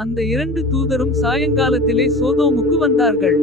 அந்த இரண்டு தூதரும் சாயங்காலத்திலே சோதோமுக்கு வந்தார்கள்.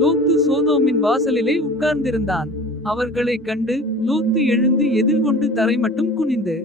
லோத்து சோதோமின் வாசலிலே உட்கார்ந்திருந்தான். அவர்களைக் கண்டு லோத்து எழுந்து எதிர்கொண்டு தரை மட்டும் குனிந்து.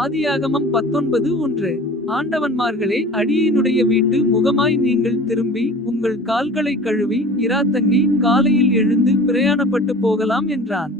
ஆதியாகமம் 19:1. ஆண்டவன்மார்களே, அடியேனுடைய வீட்டு முகமாய் நீங்கள் திரும்பி உங்கள் கால்களை கழுவி இராத்தங்கி காலையில் எழுந்து பிரயாணப்பட்டு போகலாம் என்றான்.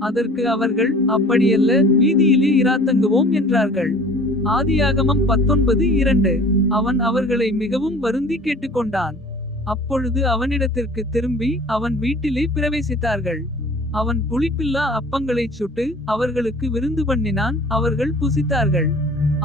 அதற்கு அவர்கள், அப்படியல்ல, வீதியிலே இராத்தங்குவோம் என்றார்கள். ஆதியாகமம் 19:2. அவன் அவர்களை மிகவும் வருந்தி கேட்டுக்கொண்டான். அப்பொழுது அவனிடத்திற்கு திரும்பி அவன் வீட்டிலே பிரவேசித்தார்கள். அவன் புளிப்பில்லா அப்பங்களைச் சுட்டு அவர்களுக்கு விருந்து பண்ணினான். அவர்கள் புசித்தார்கள்.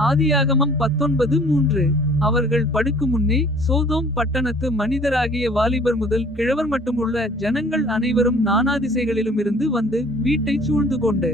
ஆதியாகமம் 19:3. அவர்கள் படுக்கும் முன்னே சோதோம் பட்டணத்து மனிதராகிய வாலிபர் முதல் கிழவர் மட்டுமுள்ள ஜனங்கள் அனைவரும் நானாதிசைகளிலுமிருந்து வந்து வீட்டைச் சூழ்ந்து கொண்டு.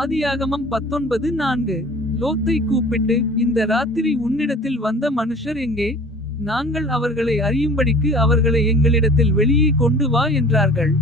ஆதியாகமம் 19:4. லோத்தை கூப்பிட்டு, இந்த ராத்திரி உன்னிடத்தில் வந்த மனுஷர் எங்கே? நாங்கள் அவர்களை அறியும்படிக்கு அவர்களை எங்களிடத்தில் வெளியே கொண்டு வா என்றார்கள்.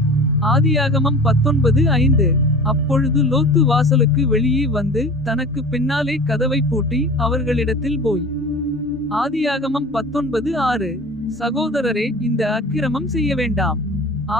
ஆதியாகமம் 19:5. அப்பொழுது லோத்து வாசலுக்கு வெளியே வந்து தனக்கு பின்னாலே கதவை பூட்டி அவர்களிடத்தில் போய். ஆதியாகமம் 19:6. சகோதரரே, இந்த அக்கிரமம் செய்ய வேண்டாம்.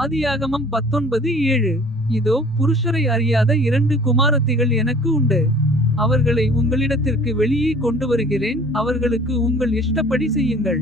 ஆதியாகமம் 19:7. இதோ, புருஷரை அறியாத 2 குமாரத்திகள் எனக்கு உண்டு. அவர்களை உங்களிடத்திற்கு வெளியே கொண்டு வருகிறேன். அவர்களுக்கு உங்கள் இஷ்டப்படி செய்யுங்கள்.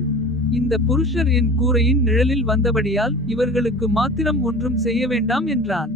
இந்த புருஷர் என் கூரையின் நிழலில் வந்தபடியால் இவர்களுக்கு மாத்திரம் ஒன்றும் செய்ய வேண்டாம் என்றான்.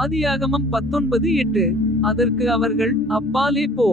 ஆதியாகமம் 19:8. அதற்கு அவர்கள், அப்பாலே போ.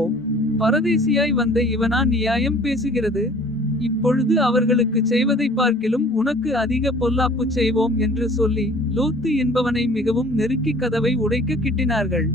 பரதேசியாய் வந்த இவனா நியாயம் பேசுகிறது? இப்பொழுது அவர்களுக்கு செய்வதை பார்க்கிலும் உனக்கு அதிக பொல்லாப்பு செய்வோம் என்று சொல்லி லோத்து என்பவனை மிகவும் நெருக்கி கதவை உடைக்க கிட்டினார்கள்.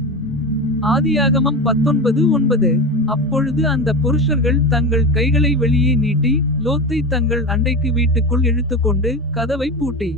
ஆதியாகமம் 19:9. அப்பொழுது அந்த புருஷர்கள் தங்கள் கைகளை வெளியே நீட்டி லோத்தை தங்கள் அண்டைக்கு வீட்டுக்குள் இழுத்துக்கொண்டு கதவை பூட்டி.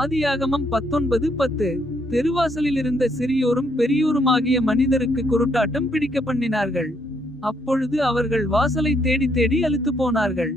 ஆதியாகமம் 19:10. தெருவாசலிலிருந்த சிறியோரும் பெரியோருமாகிய மனிதருக்கு குருட்டாட்டம் பிடிக்க பண்ணினார்கள். அப்பொழுது அவர்கள் வாசலை தேடி தேடி அலுத்து போனார்கள்.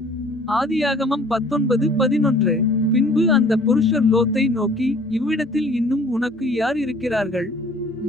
ஆதியாகமம் 19:11. பின்பு அந்த புருஷர் லோத்தை நோக்கி, இவ்விடத்தில் இன்னும் உனக்கு யார் இருக்கிறார்கள்?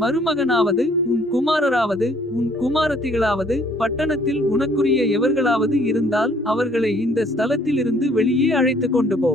மருமகனாவது உன் குமாரராவது உன் குமாரத்திகளாவது பட்டணத்தில் உனக்குரிய எவர்களாவது இருந்தால் அவர்களை இந்த ஸ்தலத்திலிருந்து வெளியே அழைத்து கொண்டு போ.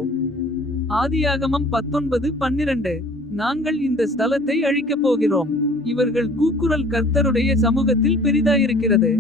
ஆதியாகமம் 19:12. நாங்கள் இந்த ஸ்தலத்தை அழிக்கப் போகிறோம். இவர்கள் கூக்குரல் கர்த்தருடைய சமூகத்தில் பெரிதாயிருக்கிறது.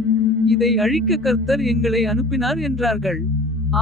இதை அழிக்க கர்த்தர் எங்களை அனுப்பினார் என்றார்கள்.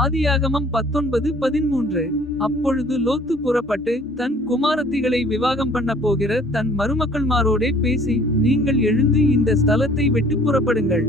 ஆதியாகமம் 19:13. அப்பொழுது லோத்து புறப்பட்டு தன் குமாரத்திகளை விவாகம் பண்ண போகிற தன் மருமக்கள்மாரோடே பேசி, நீங்கள் எழுந்து இந்த ஸ்தலத்தை விட்டு புறப்படுங்கள்.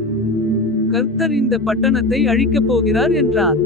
கர்த்தர் இந்த பட்டணத்தை அழிக்கப் போகிறார் என்றான்.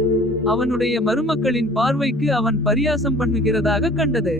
அவனுடைய மருமக்களின் பார்வைக்கு அவன் பரியாசம் பண்ணுகிறதாக கண்டது.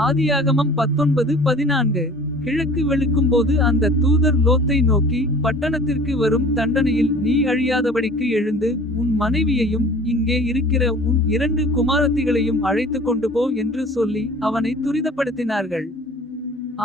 ஆதியாகமம் 19:14. கிழக்கு வெளுக்கும்போது அந்த தூதர் லோத்தை நோக்கி, பட்டணத்திற்கு வரும் தண்டனையில் நீ அழியாதபடிக்கு எழுந்து உன் மனைவியையும் இங்கே இருக்கிற உன் 2 குமாரத்திகளையும் அழைத்து கொண்டு போ என்று சொல்லி அவனை துரிதப்படுத்தினார்கள்.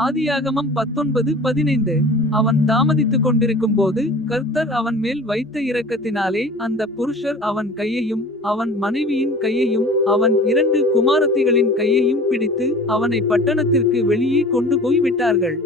ஆதியாகமம் 19:15. அவன் தாமதித்துக் கொண்டிருக்கும் போது கர்த்தர் அவன் மேல் வைத்த இரக்கத்தினாலே அந்த புருஷர் அவன் கையையும் அவன் மனைவியின் கையையும் அவன் 2 குமாரத்திகளின் கையையும் பிடித்து அவனை பட்டணத்திற்கு வெளியே கொண்டு போய் விட்டார்கள்.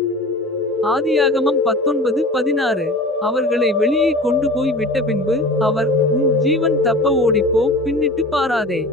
ஆதியாகமம் 19:16. அவர்களை வெளியே கொண்டு போய் விட்ட பின்பு அவர், உன் ஜீவன் தப்ப ஓடிப்போ, பின்னிட்டு பாராதே.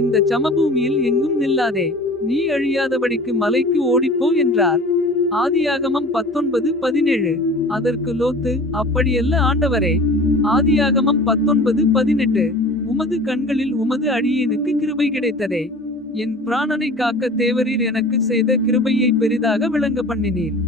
இந்த சமபூமியில் எங்கும் நில்லாதே. நீ அழியாதபடிக்கு மலைக்கு ஓடிப்போ என்றார். ஆதியாகமம் 19:17. அதற்கு லோத்து, அப்படியல்ல ஆண்டவரே. ஆதியாகமம் 19:18. உமது கண்களில் உமது அடியேனுக்கு கிருபை கிடைத்ததே. என் பிராணனை காக்க தேவரீர் எனக்கு செய்த கிருபையை பெரிதாக விளங்க பண்ணினீர்.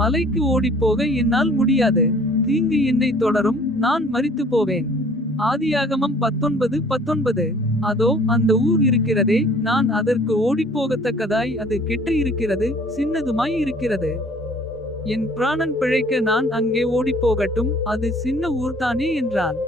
மலைக்கு ஓடிப்போக என்னால் முடியாது. தீங்கு என்னை தொடரும், நான் மரித்து போவேன். ஆதியாகமம் 19:19. அதோ, அந்த ஊர் இருக்கிறதே, நான் அதற்கு ஓடிப்போகத்தக்கதாய் அது கிட்ட இருக்கிறது, சின்னதுமாய் இருக்கிறது. என் பிராணன் பிழைக்க நான் அங்கே ஓடிப்போகட்டும், அது சின்ன ஊர்தானே என்றான்.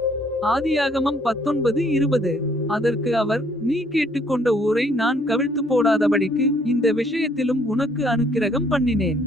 ஆதியாகமம் 19:20. அதற்கு அவர், நீ கேட்டுக்கொண்ட ஊரை நான் கவிழ்த்து போடாதபடிக்கு இந்த விஷயத்திலும் உனக்கு அனுக்கிரகம் பண்ணினேன்.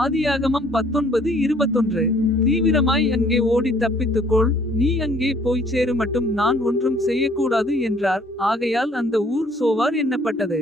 ஆதியாகமம் 19:21. தீவிரமாய் அங்கே ஓடி தப்பித்துக்கொள், நீ அங்கே போய் சேரு மட்டும் நான் ஒன்றும் செய்யக்கூடாது என்றார். ஆகையால் அந்த ஊர் சோவார் எண்ணப்பட்டது.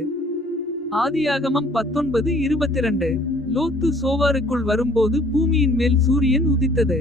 ஆதியாகமம் 19:22. லோத்து சோவாருக்குள் வரும்போது பூமியின் மேல் சூரியன் உதித்தது.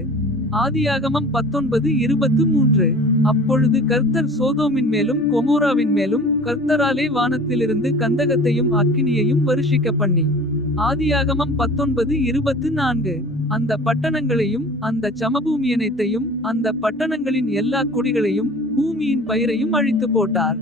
ஆதியாகமம் 19:23. அப்பொழுது கர்த்தர் சோதோமின் மேலும் கொமோராவின் மேலும் கர்த்தராலே வானத்திலிருந்து கந்தகத்தையும் அக்கினியையும் வருஷிக்க பண்ணி. ஆதியாகமம் 19:24. அந்த பட்டணங்களையும் அந்த சமபூமியனைத்தையும் அந்த பட்டணங்களின் எல்லா குடிகளையும் பூமியின் பயிரையும் அழித்து போட்டார்.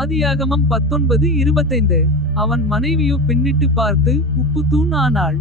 ஆதியாகமம் 19:25. அவன் மனைவியோ பின்னிட்டு பார்த்து உப்புத்தூண் ஆனாள்.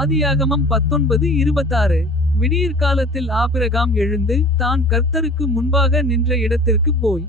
ஆதியாகமம் 19:26. விடியற்காலத்தில் ஆபிரகாம் எழுந்து தான் கர்த்தருக்கு முன்பாக நின்ற இடத்திற்கு போய்.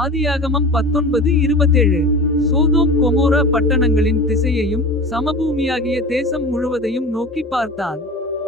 ஆதியாகமம் 19:27. சோதோம் கொமோரா பட்டணங்களின் திசையையும் சமபூமியாகிய தேசம் முழுவதையும் நோக்கி பார்த்தான்.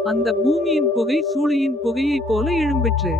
அந்த பூமியின் புகை சூளையின் புகையைப் போல எழும்பிற்று.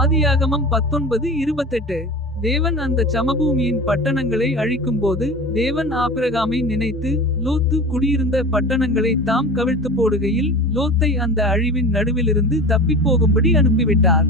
ஆதியாகமம் 19:28. தேவன் அந்த சமபூமியின் பட்டணங்களை அழிக்கும்போது தேவன் ஆபிரகாமை நினைத்து லோத்து குடியிருந்த பட்டணங்களை தாம் கவிழ்த்து போடுகையில் லோத்தை அந்த அழிவின் நடுவிலிருந்து தப்பிப்போகும்படி அனுப்பிவிட்டார்.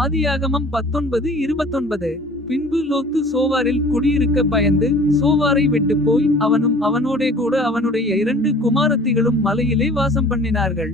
ஆதியாகமம் 19:29. பின்பு லோத்து சோவாரில் குடியிருக்க பயந்து சோவாரை விட்டு போய் அவனும் அவனோடே கூட அவனுடைய 2 குமாரத்திகளும் மலையிலே வாசம் பண்ணினார்கள்.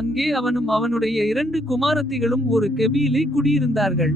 அங்கே அவனும் அவனுடைய 2 குமாரத்திகளும் ஒரு கெபியிலே குடியிருந்தார்கள்.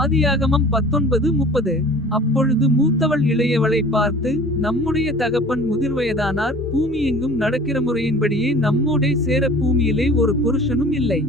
ஆதியாகமம் 19:30. அப்பொழுது மூத்தவள் இளையவளை பார்த்து நம்முடைய தகப்பன் முதிர்வயதானார், பூமி எங்கும் நடக்கிற முறையின்படியே நம்மோடே சேர பூமியிலே ஒரு புருஷனும் இல்லை.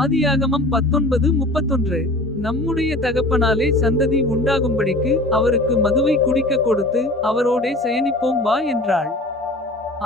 ஆதியாகமம் 19:31. நம்முடைய தகப்பனாலே சந்ததி உண்டாகும்படிக்கு அவருக்கு மதுவை குடிக்க கொடுத்து அவரோடே சயனிப்போம் வா என்றாள்.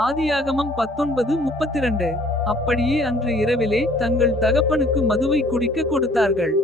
ஆதியாகமம் 19:32. அப்படியே அன்று இரவிலே தங்கள் தகப்பனுக்கு மதுவை குடிக்க கொடுத்தார்கள்.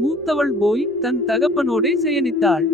மூத்தவள் போய் தன் தகப்பனோடே சயனித்தாள்.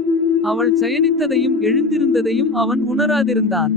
அவள் சயனித்ததையும் எழுந்திருந்ததையும் அவன் உணராதிருந்தான்.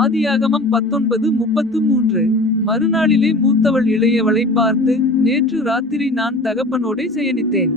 ஆதியாகமம் 19:33. மறுநாளிலே மூத்தவள் இளையவளை பார்த்து நேற்று ராத்திரி நான் தகப்பனோடே சயனித்தேன்.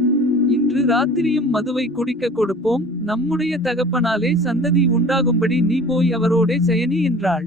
இன்று ராத்திரியும் மதுவை குடிக்க கொடுப்போம், நம்முடைய தகப்பனாலே சந்ததி உண்டாகும்படி நீ போய் அவரோடே சயனி என்றாள்.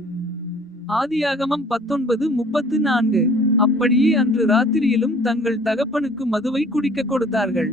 ஆதியாகமம் 19:34. அப்படியே அன்று ராத்திரியிலும் தங்கள் தகப்பனுக்கு மதுவை குடிக்க கொடுத்தார்கள்.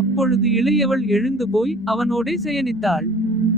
அப்பொழுது இளையவள் எழுந்து போய் அவனோடே சயனித்தாள்.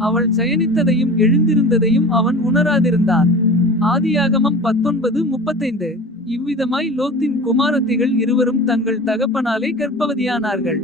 அவள் சயனித்ததையும் எழுந்திருந்ததையும் அவன் உணராதிருந்தான். ஆதியாகமம் 19:35. இவ்விதமாய் லோத்தின் குமாரத்திகள் இருவரும் தங்கள் தகப்பனாலே கர்ப்பவதியானார்கள்.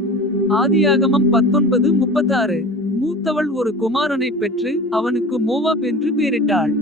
ஆதியாகமம் 19:36. மூத்தவள் ஒரு குமாரனை பெற்று அவனுக்கு மோவாப் என்று பெயரிட்டாள்.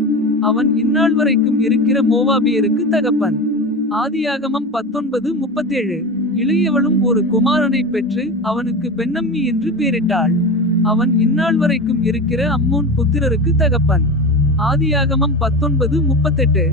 அவன் இந்நாள் வரைக்கும் இருக்கிற மோவாபியருக்கு தகப்பன். ஆதியாகமம் 19:37. இளையவளும் ஒரு குமாரனை பெற்று அவனுக்கு பென்னம்மி என்று பெயரிட்டாள். அவன் இந்நாள் வரைக்கும் இருக்கிற அம்மோன் புத்திரருக்கு தகப்பன். ஆதியாகமம் 19:38.